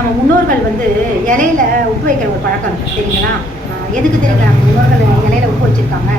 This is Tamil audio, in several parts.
நம்ம முன்னோர்கள் வந்து இலையில உப்பு வைக்கிற ஒரு பழக்கம் இருக்குது தெரியுங்களா? எதுக்கு தெரியுங்க நம்ம முன்னோர்கள் இலையில உப்பு வச்சுருக்காங்க?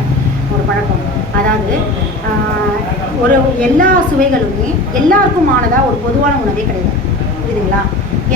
ஒரு பழக்கம். அதாவது ஒரு எல்லா சுவைகளுமே எல்லாருக்குமானதாக ஒரு பொதுவான உணவே கிடையாது, புரியுதுங்களா?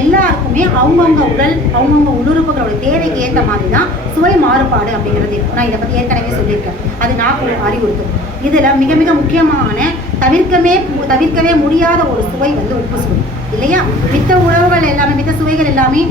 எல்லாருக்குமே அவங்கவுங்க உடல் அவங்கவுங்க உள்ளுறுப்புகளோட தேவைக்கு ஏற்ற மாதிரி தான் சுவை மாறுபாடு அப்படிங்கிறது இருக்கும். நான் இதை பற்றி ஏற்கனவே சொல்லியிருக்கேன். அது நாக்கு அறிவுறுத்தும். இதில் மிக மிக முக்கியமான தவிர்க்கவே முடியாத ஒரு சுவை வந்து உப்பு சுவை இல்லையா? மித்த உணவுகள் எல்லாமே, மித்த சுவைகள் எல்லாமே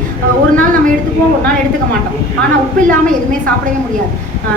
ஒரு நாள் நம்ம எடுத்துக்குவோம், ஒரு நாள் எடுத்துக்க மாட்டோம். ஆனால் உப்பு இல்லாமல் எதுவுமே சாப்பிடவே முடியாது.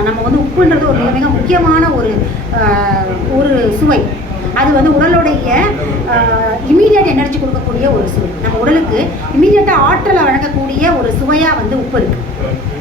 நம்ம வந்து உப்புன்றது ஒரு மிக மிக முக்கியமான ஒரு சுவை. அது வந்து உடலுடைய இமீடியட் எனர்ஜி கொடுக்கக்கூடிய ஒரு சுவை. நம்ம உடலுக்கு இமீடியட்டாக ஆற்றலை வழங்கக்கூடிய ஒரு சுவையாக வந்து உப்பு இருக்குது,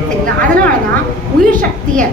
சரிங்களா? அதனால தான் உயிர் சக்தியை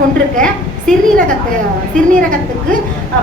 கொண்டிருக்க சிறுநீரகத்துக்கு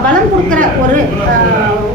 பலம் கொடுக்குற ஒரு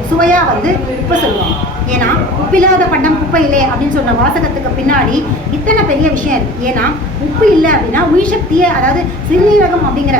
சுவையாக வந்து உப்பு சொல்லுவாங்க. ஏன்னா உப்பில்லாத பண்டம் குப்பையிலே அப்படின்னு சொன்ன வாசகத்துக்கு பின்னாடி இத்தனை பெரிய விஷயம் இருக்குது. ஏன்னா உப்பு இல்லை அப்படின்னா உயிர் சக்தியை, அதாவது சிறுநீரகம் அப்படிங்கிற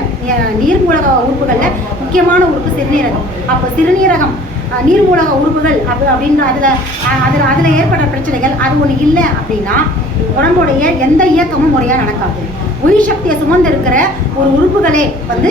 நீர்மூலக உறுப்புகளில் முக்கியமான உறுப்பு சிறுநீரகம். அப்போ சிறுநீரகம் நீர்மூலக உறுப்புகள் அப்படின்ற அதில் ஏற்படுற பிரச்சனைகள் அது ஒன்று இல்லை அப்படின்னா உடம்புடைய எந்த இயக்கமும் முறையாக நடக்காது. உயிர் சக்தியை சுமந்திருக்கிற ஒரு உறுப்புகளே வந்து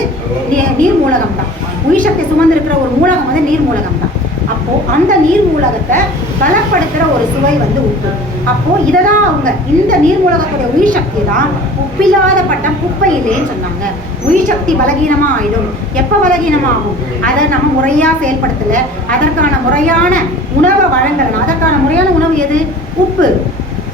நீர்மூலகம் தான். உயிர் சக்தியை சுமந்திருக்கிற ஒரு மூலகம் வந்து நீர்மூலகம் தான். அப்போது அந்த நீர் மூலகத்தை பலப்படுத்துகிற ஒரு சுவை வந்து உப்பு. அப்போது இதை தான் அவங்க இந்த நீர்மூலகத்துடைய உயிர் சக்தி தான் உப்பில்லாத பட்டம் குப்பையிலேன்னு சொன்னாங்க. உயிர் சக்தி பலகீனமாக ஆகிடும். எப்போ பலகீனமாகும்? அதை நம்ம முறையாக செயல்படுத்தலை, அதற்கான முறையான உணவை வழங்கலைன்னா, அதற்கான முறையான உணவு எது? உப்பு.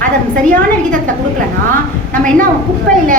அதை சரியான விகிதத்தில் கொடுக்கலன்னா நம்ம என்ன குப்பையில்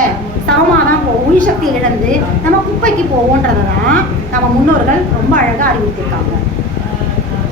சமமாக தான் போவோம். உயிர் சக்தியை இழந்து நம்ம குப்பைக்கு போவோன்றதை தான் நம்ம முன்னோர்கள் ரொம்ப அழகாக அறிவித்திருக்காங்க.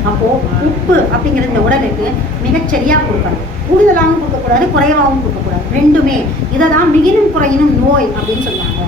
அப்போது உப்பு அப்படிங்கிறது இந்த உடலுக்கு மிகச்சரியாக கொடுக்கணும். கூடுதலாகவும் கொடுக்கக்கூடாது, குறைவாகவும் கொடுக்கக்கூடாது, ரெண்டுமே. இதை தான் மிகினும் குறையினும் நோய் அப்படின்னு சொன்னாங்க.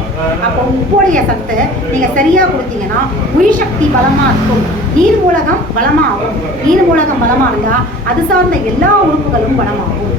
அப்போ உப்புடைய சத்தை நீங்கள் சரியாக கொடுத்தீங்கன்னா உயிர் சக்தி பலமாக இருக்கும், நீர் மூலகம் பலமாகும். நீர் மூலகம் பலமாக இருந்தால் அது சார்ந்த எல்லா உறுப்புகளும் பலமாகும்.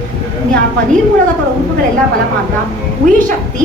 அப்போ நீர் மூலகத்தோட உறுப்புகள் எல்லாம் பலமாக இருந்தால் உயிர் சக்தி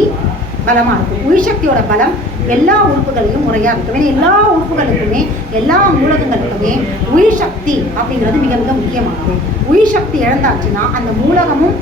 பலமாக இருக்கும். உயிர் சக்தியோட பலம் எல்லா உறுப்புகளையும் முறையாக இருக்கும். ஏன்னா எல்லா உறுப்புகளுக்குமே எல்லா மூலகங்களுக்குமே உயிர் சக்தி அப்படிங்கிறது மிக மிக முக்கியமாகும். உயிர் சக்தி இழந்தாச்சுன்னா அந்த மூலகமும்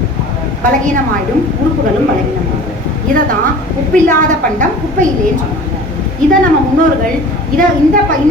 பலகீனமாயிடும், உறுப்புகளும் பலகீனமாகும். இதை தான் உப்பில்லாத பண்டம் குப்பையிலேன்னு சொன்னாங்க. இதை நம்ம முன்னோர்கள்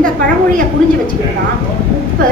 இந்த பழமொழியை புரிஞ்சு வச்சுக்கிட்டு தான் உப்பு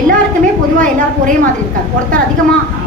எல்லாருக்குமே பொதுவாக எல்லாருக்கும் ஒரே மாதிரி இருக்காது.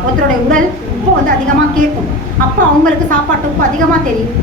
ஒருத்தருடைய உடல் உப்பு வந்து அதிகமாக கேட்கும். அப்போ அவங்களுக்கு சாப்பாட்டு உப்பு அதிகமாக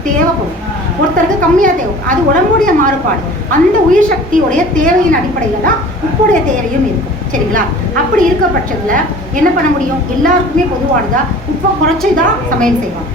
தேவைப்படும். ஒருத்தருக்கு கம்மியாக தேவை. அது உடம்புடைய மாறுபாடு. அந்த உயிர் சக்தியுடைய தேவையின் அடிப்படையில் தான் உப்புடைய தேவையும் இருக்கும், சரிங்களா? அப்படி இருக்க பட்சத்தில் என்ன பண்ண முடியும்? எல்லாருக்குமே பொதுவானதா உப்பை குறைச்சி தான் சமையல் செய்வாங்க.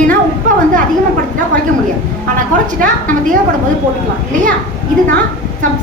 ஏன்னா உப்பை வந்து அதிகமாகப்படுத்திட்டா குறைக்க முடியாது, ஆனால் குறைச்சிட்டா நம்ம தேவைப்படும் போது போட்டுக்கலாம் இல்லையா? இதுதான்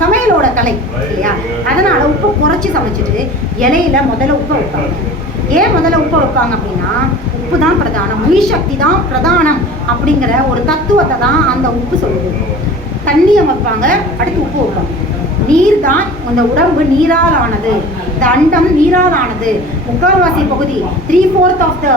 சமையலோட கலை இல்லையா? அதனால் உப்பை குறைச்சி சமைச்சிட்டு இலையில முதல்ல உப்பை வைப்பாங்க. ஏன் முதல்ல உப்பை வைப்பாங்க அப்படின்னா உப்பு தான் பிரதானம், உயிர் சக்தி தான் பிரதானம் அப்படிங்கிற ஒரு தத்துவத்தை தான் அந்த உப்பு சொல்லுது. தண்ணியை வைப்பாங்க, அடுத்து உப்பு வைப்பாங்க. நீர் தான், இந்த உடம்பு நீரால் ஆனது, இந்த அண்டம் நீரால் ஆனது. முக்கால்வாசி பகுதி 3/4 of the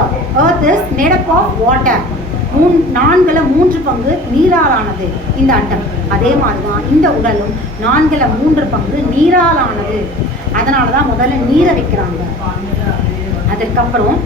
earth is made up of water. 4/3 பங்கு நீரால் ஆனது இந்த அண்டம். அதே மாதிரி தான் இந்த உடலும் 4/3 நீரால் ஆனது. அதனால தான் முதல்ல நீரை வைக்கிறாங்க. அதற்கப்புறம்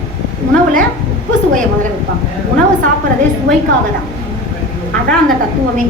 உணவில் உப்பு சுவையை முதல்ல வைப்பாங்க. உணவு சாப்பிட்றதே சுவைக்காக தான். அதான் அந்த தத்துவமே.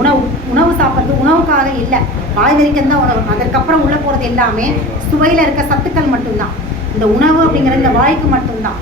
உணவு சாப்பிட்றது உணவுக்காக இல்லை, வாய் வரைக்கும் தான் உணவு. அதற்கப்புறம் உள்ளே போகிறது எல்லாமே சுவையில் இருக்க சத்துக்கள் மட்டும்தான். இந்த உணவு அப்படிங்கிற இந்த வாய்க்கு மட்டும்தான்.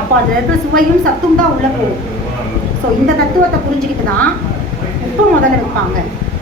அப்போ அதில் இருக்கிற சுவையும் சத்தும் தான் உள்ளே போகும். ஸோ இந்த தத்துவத்தை புரிஞ்சுக்கிட்டு தான் உப்பு முதல்ல வைப்பாங்க.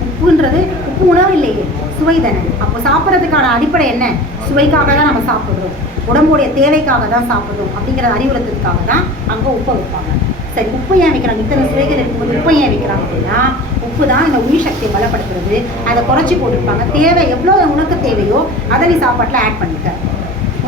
உப்புன்றது உப்பு உணவு இல்லையே, சுவை தானே. அப்போ சாப்பிட்றதுக்கான அடிப்படை என்ன? சுவைக்காக தான் நம்ம சாப்பிட்றோம், உடம்புடைய தேவைக்காக தான் சாப்பிட்றோம் அப்படிங்கிற அறிவுறுத்துறதுக்காக தான் அங்கே உப்பை வைப்பாங்க. சரி, உப்பு ஏன் வைக்கிறாங்க? இத்தனை சுவைகள் இருக்கும்போது உப்பை ஏன் வைக்கிறாங்க அப்படின்னா உப்பு தான் இந்த உயிர் சக்தியை பலப்படுத்துறது. அதை குறைச்சி போட்டுருப்பாங்க. தேவை எவ்வளோ உனக்கு தேவையோ அதை நீ சாப்பாட்டில் ஆட் பண்ணிக்க.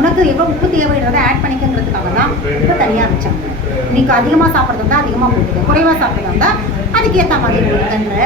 உனக்கு எவ்வளோ உப்பு தேவைன்றதை ஆட் பண்ணிக்கங்கிறதுக்காக தான் உப்பு தனியாக வச்சாங்க. நீங்கள் அதிகமாக சாப்பிட்றதா இருந்தால் அதிகமாக போட்டுக்க, குறைவாக சாப்பிட்றதா இருந்தால் அதுக்கேற்ற மாதிரி போட்டுக்கன்ற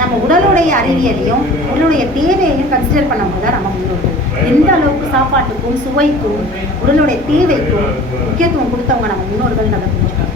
நம்ம உடலுடைய அறிவியலையும் உடலுடைய தேவையையும் கன்சிடர் பண்ணும்போது தான் நம்ம முன்னோர்கள் எந்த அளவுக்கு சாப்பாட்டுக்கும் சுவைக்கும் உடலுடைய தேவைக்கும் முக்கியத்துவம் கொடுத்தவங்க நம்ம முன்னோர்கள் நம்ம புரிஞ்சுக்கணும்.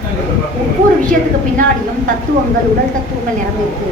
ஒவ்வொரு விஷயத்துக்கு பின்னாடியும் தத்துவங்கள், உடல் தத்துவங்கள் நிரம்பியிருக்கு.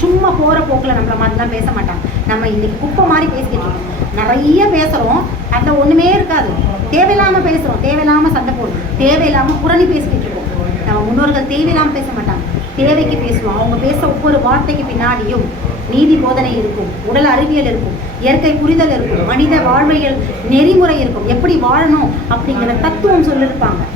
சும்மா போகிற போக்கில் நம்மள மாதிரிலாம் பேச மாட்டாங்க. நம்ம இன்னைக்கு குப்பை மாதிரி பேசிக்கிட்டு இருக்கோம். நிறைய பேசுகிறோம், அதில் ஒன்றுமே இருக்காது. தேவையில்லாமல் பேசுகிறோம், தேவையில்லாமல் சண்டை போடுறோம், தேவையில்லாமல் புரணி பேசிக்கிட்டு இருக்கோம். நம்ம முன்னோர்கள் தேவையில்லாமல் பேச மாட்டாங்க, தேவைக்கு பேசுவோம். அவங்க பேச ஒவ்வொரு வார்த்தைக்கு பின்னாடியும் நீதி போதனை இருக்கும், உடல் அறிவியல் இருக்கும், இயற்கை புரிதல் இருக்கும், மனித வாழ்வியல் நெறிமுறை இருக்கும், எப்படி வாழணும் அப்படிங்கிற தத்துவம் சொல்லியிருப்பாங்க.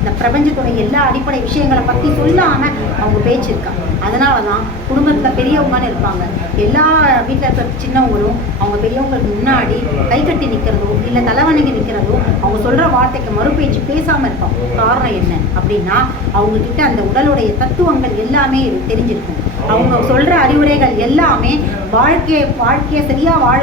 இந்த பிரபஞ்சத்துடைய எல்லா அடிப்படை விஷயங்களை பற்றி சொல்லாமல் அவங்க பேச்சு இருக்கா. அதனால தான் குடும்பத்தில் பெரியவங்கன்னு இருப்பாங்க. எல்லா வீட்டில் இருக்கிற சின்னவங்களும் அவங்க பெரியவங்களுக்கு முன்னாடி கை கட்டி நிற்கிறதோ இல்லை தலைவணங்கி நிற்கிறதோ அவங்க சொல்கிற வார்த்தைக்கு மறுபேச்சு பேசாமல் இருப்பாங்க. காரணம் என்ன அப்படின்னா அவங்கக்கிட்ட அந்த உடலுடைய தத்துவங்கள் எல்லாமே தெரிஞ்சிருக்கும். அவங்க சொல்கிற அறிவுரைகள் எல்லாமே வாழ்க்கையை சரியாக வாழ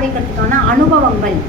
வைக்கிறதுக்கான அனுபவங்கள்.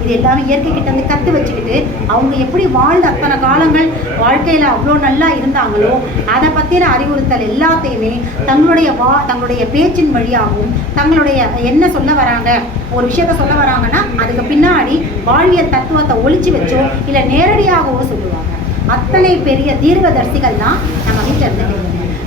இது எல்லாமே இயற்கை கிட்ட வந்து கற்று வச்சுக்கிட்டு அவங்க எப்படி வாழ்ந்த அத்தனை காலங்கள் வாழ்க்கையில் அவ்வளோ நல்லா இருந்தாங்களோ அதை பற்றின அறிவுறுத்தல் எல்லாத்தையுமே தங்களுடைய பேச்சின் வழியாகவும் தங்களுடைய என்ன சொல்ல வராங்க, ஒரு விஷயத்த சொல்ல வராங்கன்னா அதுக்கு பின்னாடி வாழ்வியல் தத்துவத்தை ஒழிச்சு வச்சோ இல்லை நேரடியாகவோ சொல்லுவாங்க. அத்தனை பெரிய தீர்க்கதரிசிகள் தான் நம்ம வீட்டில் இருந்து.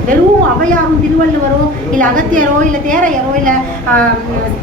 வெறும் அவையாரும் திருவள்ளுவரோ இல்லை அகத்தியரோ இல்லை தேரையரோ இல்லை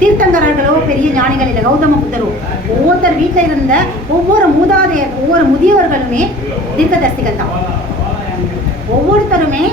தீர்த்தங்கரர்களோ பெரிய ஞானிகள் இல்லை கௌதம புத்தரோ, ஒவ்வொருத்தர் வீட்டில் இருந்த ஒவ்வொரு ஒவ்வொரு முதியவர்களுமே தீர்க்கதரிசிகள் தான். ஒவ்வொருத்தருமே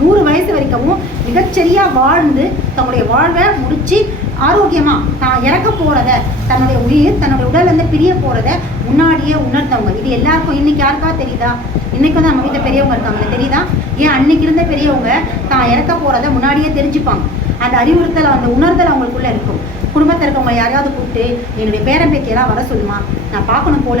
100 வயசு வரைக்கும் மிகச்சரியாக வாழ்ந்து தன்னுடைய வாழ்வை முடித்து ஆரோக்கியமாக தான் இறக்க போகிறத, தன்னுடைய உயிர் தன்னுடைய உடல்லேருந்து பிரிய போகிறத முன்னாடியே உணர்ந்தவங்க. இது எல்லாருக்கும் இன்றைக்கி யாருக்கா தெரியுதா? இன்றைக்கி வந்து நம்ம வீட்டில் பெரியவங்க இருக்காங்க தெரியுதா? ஏன் அன்னைக்கு இருந்த பெரியவங்க தான் இறக்க போகிறத முன்னாடியே தெரிஞ்சுப்பாங்க. அந்த அறிவுறுத்தல் அந்த உணர்தல் அவங்களுக்குள்ளே இருக்கும். குடும்பத்தில் இருக்கவங்க யாரையாவது கூப்பிட்டு என்னுடைய பேரன் பேத்தியெல்லாம் வர சொல்லுமா, நான் பார்க்கணும் போல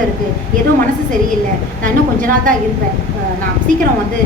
இருக்குது, ஏதோ மனசு சரியில்லை, நான் இன்னும் கொஞ்ச நாள் தான் இருப்பேன், நான் சீக்கிரம் வந்து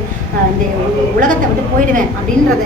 இந்த உலகத்தை விட்டு போயிடுவேன் அப்படின்றத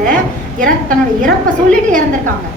தன்னுடைய இறப்பை சொல்லிட்டு இறந்துருக்காங்க.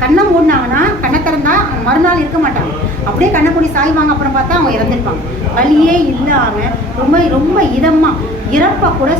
கண்ணை மூடினாங்கன்னா கண்ணை திறந்தா மறுநாள் இருக்க மாட்டாங்க, அப்படியே கண்ணை கூடி சாய்வாங்க. அப்புறம் பார்த்தா அவங்க இறந்துருப்பாங்க. வலியே இல்லாமல் ரொம்ப ரொம்ப இதமாக இறப்பை கூட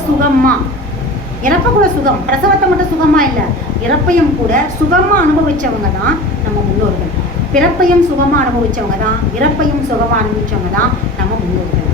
சுகம், பிரசவத்தை மட்டும் சுகமாக இல்லை, இறப்பையும் கூட சுகமாக அனுபவித்தவங்க தான் நம்ம முன்னோர்கள். பிறப்பையும் சுகமாக அனுபவித்தவங்க தான், இறப்பையும் சுகமாக அனுபவித்தவங்க தான் நம்ம முன்னோர்கள்.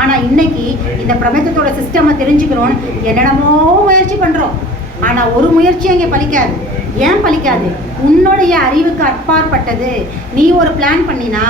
ஆனால் இன்னைக்கு இந்த பிரபஞ்சத்தோட சிஸ்டமை தெரிஞ்சுக்கிறோன்னு என்னென்னமோ முயற்சி பண்ணுறோம். ஆனால் ஒரு முயற்சியும் இங்கே பலிக்காது. ஏன் பலிக்காது? உன்னுடைய அறிவுக்கு அப்பாற்பட்டது. நீ ஒரு பிளான் பண்ணினா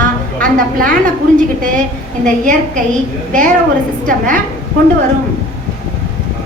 அந்த பிளானை புரிஞ்சுக்கிட்டு இந்த இயற்கை வேற ஒரு சிஸ்டமை கொண்டு வரும்.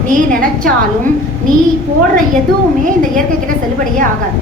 நீ நினைச்சாலும் நீ போடுற எதுவுமே இந்த இயற்கை கிட்ட செல்லுபடியே ஆகாது.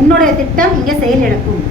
உன்னுடைய திட்டம் இங்கே செயலிழக்கும்.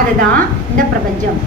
அதுதான் இந்த பிரபஞ்சம்.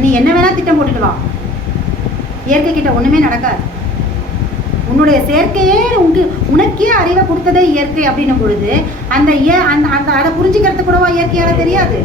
நீ என்ன வேணா திட்டம் போட்டுட்டு வா, இயற்கை கிட்ட ஒண்ணுமே நடக்காது. உன்னுடைய செயற்கையே உனக்கே அறிவை கொடுத்ததே இயற்கை அப்படின்னும் பொழுது அந்த அதை புரிஞ்சுக்கிறது கூடவா இயற்கையால தெரியாது?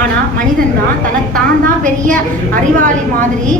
ஆனா மனிதன் தான் தனக்கு தான் பெரிய அறிவாளி மாதிரி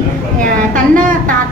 தன்னை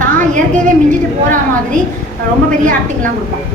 தான் இயற்கையவே மிஞ்சிட்டு போற மாதிரி ரொம்ப பெரிய ஆக்டிங்லாம் கொடுப்பான்.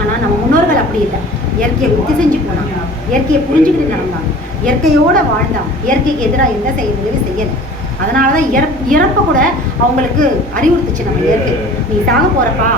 ஆனா நம்ம முன்னோர்கள் அப்படி இல்லை. இயற்கையை புத்தி செஞ்சு போனாங்க, இயற்கையை புரிஞ்சுக்கிட்டு நடந்தாங்க, இயற்கையோட வாழ்ந்தாங்க, இயற்கைக்கு எதிராக எந்த செயலும் செய்யலை. அதனால தான் இறப்பை கூட அவங்களுக்கு அறிவுறுத்துச்சு நம்ம இயற்கை. நீ சாக போகிறப்பா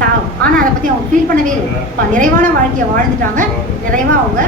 சாவு. ஆனால் அதை பற்றி அவங்க ஃபீல் பண்ணவே இல்லை. இப்போ நிறைவான வாழ்க்கையை வாழ்ந்துட்டாங்க. நிறைவாக அவங்க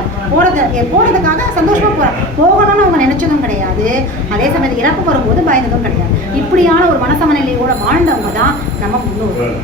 போகிறதுக்காக சந்தோஷமாக போகணும்னு அவங்க நினச்சதும் கிடையாது. அதே சமயத்தில் இறப்பு வரும்போது பயந்ததும் கிடையாது. இப்படியான ஒரு மனசமநிலையோடு வாழ்ந்தவங்க தான் நம்ம முன்னோர்கள்.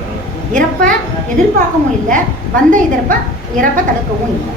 இறப்பை எதிர்பார்க்கவும் இல்லை, வந்த இறப்பை தடுக்கவும் இல்லை.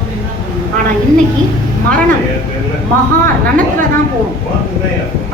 ஆனால் இன்னைக்கு மரணம் மகா ரணத்தில் தான் போகும்.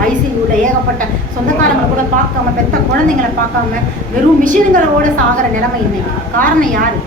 ஐசியூவில் ஏகப்பட்ட சொந்தக்காரங்களை கூட பார்க்காம, பெத்த குழந்தைங்களை பார்க்காம வெறும் மிஷின்களோட சாகிற நிலைமை இன்னைக்கு. காரணம் யாரு?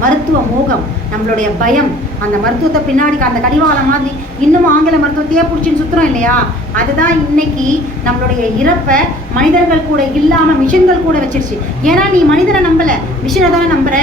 மருத்துவ மோகம், நம்மளுடைய பயம். அந்த மருத்துவத்தை பின்னாடி அந்த கடிவாளம் மாதிரி இன்னும் ஆங்கில மருத்துவத்தையே பிடிச்சின்னு சுற்றுறோம் இல்லையா? அதுதான் இன்னைக்கு நம்மளுடைய இறப்பை மனிதர்கள் கூட இல்லாமல் மிஷின்கள் கூட வச்சிருச்சு. ஏன்னா நீ மனிதனை நம்பலை, மிஷினை தானே நம்புற.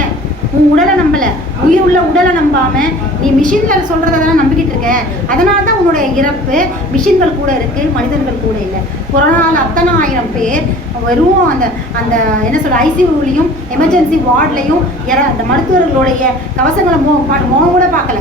உன் உடலை நம்பலை, உயிர் உள்ள உடலை நம்பாமல் நீ மிஷினில் சொல்கிறதெல்லாம் நம்பிக்கிட்டு இருக்க. அதனால தான் உன்னுடைய இறப்பு மிஷின்கள் கூட இருக்குது, மனிதர்கள் கூட இல்லை. கொரோனாவில் அத்தனை ஆயிரம் பேர் வெறும் அந்த அந்த என்ன சொல்கிற ஐசியூலையும் எமர்ஜென்சி வார்ட்லையும் அந்த மருத்துவர்களுடைய கவசங்களை முகம் கூட பார்க்கல.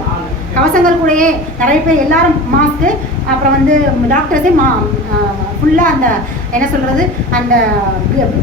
கவசங்கள் கூடயே நிறைய பேர் எல்லாரும் மாஸ்க்கு, அப்புறம் வந்து டாக்டர்ஸே ஃபுல்லாக அந்த என்ன சொல்கிறது அந்த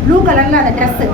ப்ளூ கலரில் அந்த ட்ரெஸ்ஸு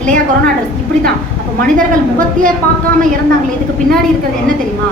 இல்லையா, கொரோனா ட்ரெஸ் இப்படி தான். அப்போ மனிதர்கள் முகத்தையே பார்க்காம இறந்தாங்களே. இதுக்கு பின்னாடி இருக்கிறது என்ன தெரியுமா?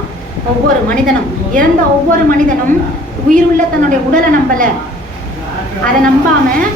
ஒவ்வொரு மனிதனும் இறந்த ஒவ்வொரு மனிதனும் உயிர் உள்ள தன்னுடைய உடலை நம்பலை. அதை நம்பாமல்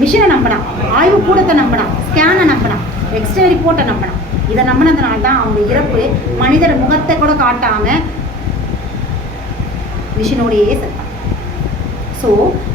மிஷினை நம்பினான், ஆய்வு கூடத்தை நம்பினான், ஸ்கேனை நம்பினான், எக்ஸ்ரே ரிப்போர்ட்டை நம்பினான். இதை நம்பினதுனால தான் அவங்க இறப்பு மனிதர் முகத்தை கூட காட்டாமல் மிஷினோடையே செத்தான். ஸோ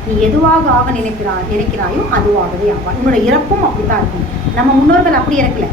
நீ எதுவாக ஆக நினைக்கிறாயோ அதுவாகவே ஆவார். உன்னோட இறப்பும் அப்படித்தான் இருக்கும். நம்ம முன்னோர்கள் அப்படி இறக்கல,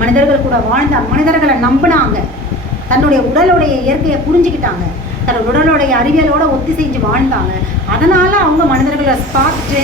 மனிதர்கள் கூட வாழ்ந்தாங்க, மனிதர்களை நம்பினாங்க, தன்னுடைய உடலுடைய இயற்கையை புரிஞ்சுக்கிட்டாங்க, தன்னோட உடலுடைய அறிவியலோட ஒத்திசைஞ்சு வாழ்ந்தாங்க. அதனால அவங்க மனிதர்களை பார்த்துட்டு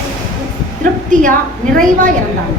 திருப்தியா நிறைவா இறந்தாங்க.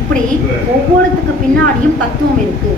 இப்படி ஒவ்வொருத்துக்கு பின்னாடியும் தத்துவம் இருக்கு,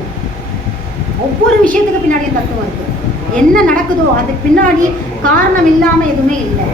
ஒவ்வொரு விஷயத்துக்கு பின்னாடியும் தத்துவம் இருக்கு. என்ன நடக்குதோ அதுக்கு பின்னாடி காரணம் இல்லாம எதுவுமே இல்லை.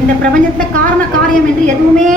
இந்த பிரபஞ்சத்துல காரண காரியம் என்று எதுவுமே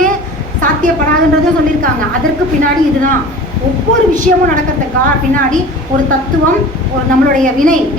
சாத்தியப்படாதுன்றதும் சொல்லியிருக்காங்க. அதற்கு பின்னாடி இதுதான். ஒவ்வொரு விஷயமும் நடக்கிறதுக்கு பின்னாடி ஒரு தத்துவம், ஒரு நம்மளுடைய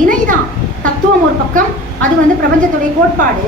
வினை தான். தத்துவம் ஒரு பக்கம், அது பிரபஞ்சத்துடைய கோட்பாடு.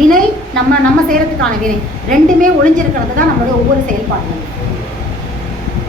வினை நம்ம செய்யறதுக்கான வினை, ரெண்டுமே ஒளிஞ்சிருக்கிறது தான் நம்மளுடைய ஒவ்வொரு செயல்பாடுகள்.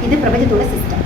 இது பிரபஞ்சத்தோட சிஸ்டம்.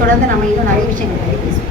தொடர்ந்து நம்ம இன்னும் நிறைய விஷயங்கள் பேசுவோம்.